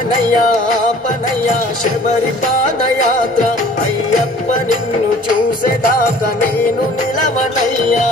ఆగనయ్యా ఆపనయ్యా శబరి పాదయాత్ర అయ్యప్ప నిన్ను చూసేదాకా నేను నిలవనయ్యా.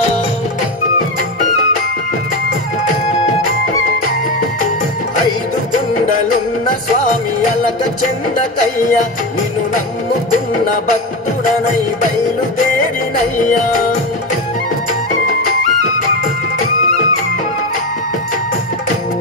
ఐదు గుండలున్న స్వామి అలక చెందకయ్యా నిన్ను నమ్ముకున్న భక్తుడనై బయలుదేరినయ్యా.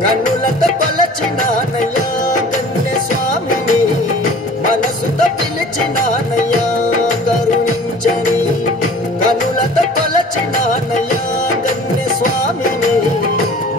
కన్నులతో కొలచినానయ్యా కన్య స్వామిని మనసుతో పిలిచినానయ్యా కరుణించని. కన్నులతో కొలచినానయ్యా కన్య స్వామిని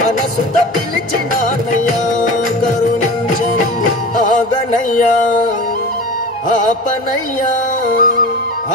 మనసుతో పిలిచినానయ్యా కరుణించని. ఆగనయ్యా ఆపనయ్యా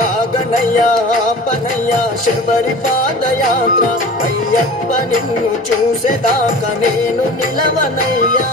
ఆగనయ్యా ఆపనయ్యా శబరి పాదయాత్ర అయ్యప్ప నిన్ను చూసేదాకా నేను నిలవనయ్యా.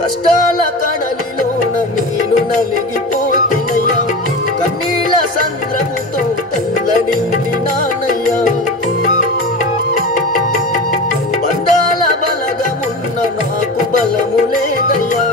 కష్టాల కడలిలోన నేను నలిగిపోతినయ్యా కన్నీళ్ళ సంద్రముతో తల్లడింది నానయ్యా. బంధాల బలగమున్న నాకు బలము లేదయ్యా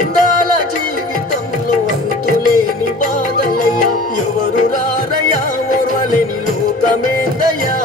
అందాల జీవితంలో అంతులేని బాధలయ్యా. ఎవరు రారయ్యా ఓర్వలేని లోకమేదయ్యా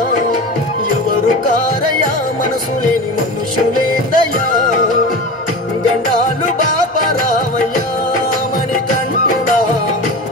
ఎవరు కారయ్యా మనసు లేని మనుషులేదయ్యా. గండాలు బాపరామయ్యా మణికంఠుడా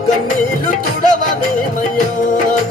కన్నీళ్లు తుడవవేమయ్యా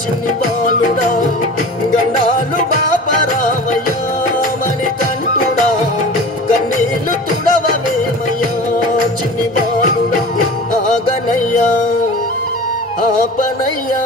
చిన్ని బాలుడా. గండాలు బాపరామయ్యా మణికంఠుడా కన్నీళ్లు తుడవవేమయ్యా చిన్ని బాలుడా. ఆగనయ్యా ఆపనయ్యా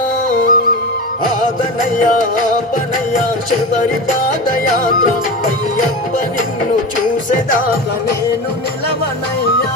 ఆగనయ్యా ఆపనయ్యా శబరి పాదయాత్ర అయ్యప్ప నిన్ను చూసేదాకా నేను నిలవనయ్యా.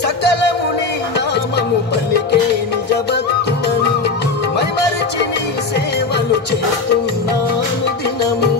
సకలము నీ నామము పలికే నిజ భక్తులను మైమరిచి నీ సేవలు చేస్తున్నాను దినము.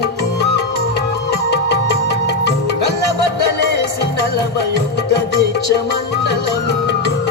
నల్లబట్టలేసి 41 దీక్ష మండలము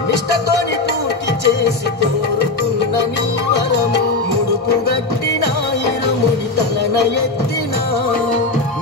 నిష్టతోని పూర్తి చేసి కోరుకున్న నీ వరము. ముడుపు గట్టిన ఇరుముడి తలన ఎత్తినా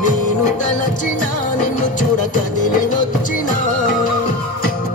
నేను తలచినా నిన్ను చూడ కదిలి వచ్చినా.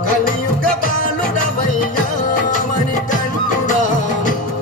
కలియుగ బాలుడవయ్యా మణికంఠుడా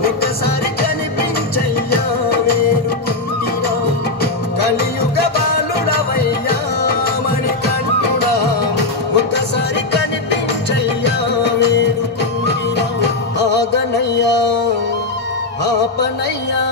ఒక్కసారి కనిపించయ్యా వేడుకుంటిరా. కలియుగ బాలుడవయ్యా మణికంఠుడా ఒక్కసారి కనిపించయ్యా వేడుకుంటిరా. ఆగనయ్యా ఆపనయ్యా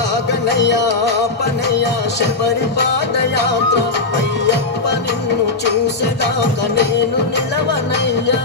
ఆగనయ్యా ఆపనయ్యా శబరి పాదయాత్ర అయ్యప్ప నిన్ను చూసేదాకా నేను నిలవనయ్యా.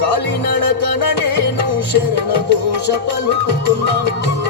కాలినడకన నేను శరణ ఘోష పలుకుతున్నా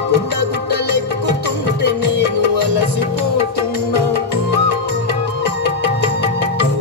కొండగుట్టలెక్కుతుంటే నేను అలసిపోతున్నా.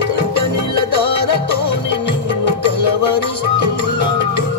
కంట నీళ్ళ దారతోని నిన్ను కలవరిస్తున్నా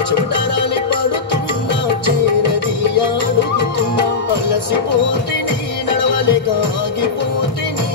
చెమటరాలి పడుతున్నా చేరది అడుగుతున్నా. అలసిపోతిని నడవలేక ఆగిపోతిని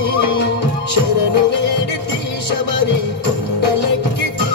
శరణు వేడితి శబరి కొండలెక్కితి.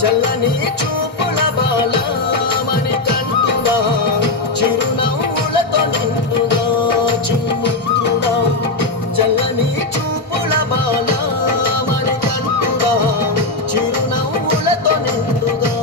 చల్లని చూపుల బాల మణికంఠుడా చిరునవ్వులతో నిండుగా చిన్ముద్రుడా. చల్లని చూపుల బాల మణికంఠుడా చిరునవ్వులతో నిండుగా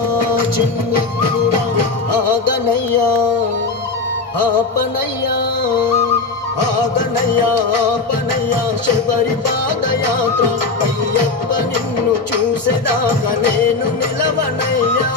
చిన్ముద్రుడా. ఆగనయ్యా ఆపనయ్యా ఆగనయ్యా ఆపనయ్యా శబరి పాదయాత్ర అయ్యప్ప నిన్ను చూసేదాకా నేను నిలవనయ్యా.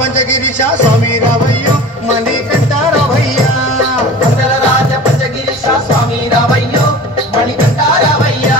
పంచగిరీశ స్వామి రావయ్యో మణికంఠ రావయ్యా వందల రాజ పంచగిరీశ స్వామి రావయ్యో మణికంఠ రావయ్యా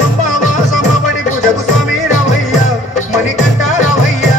పంబావాసమ్మబడి పూజకు స్వామి రావయ్యా మణికంఠ రావయ్యా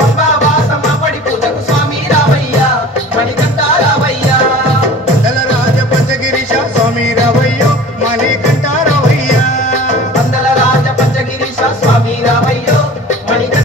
పంబావాసమ్మబడి పూజకు స్వామి రావయ్యా మణికంఠ రావయ్యా వందల రాజ పంచగిరీశ స్వామి రావయ్యో మణికంఠ రావయ్యా వందల రాజ పంచగిరీశ స్వామి రావయ్యో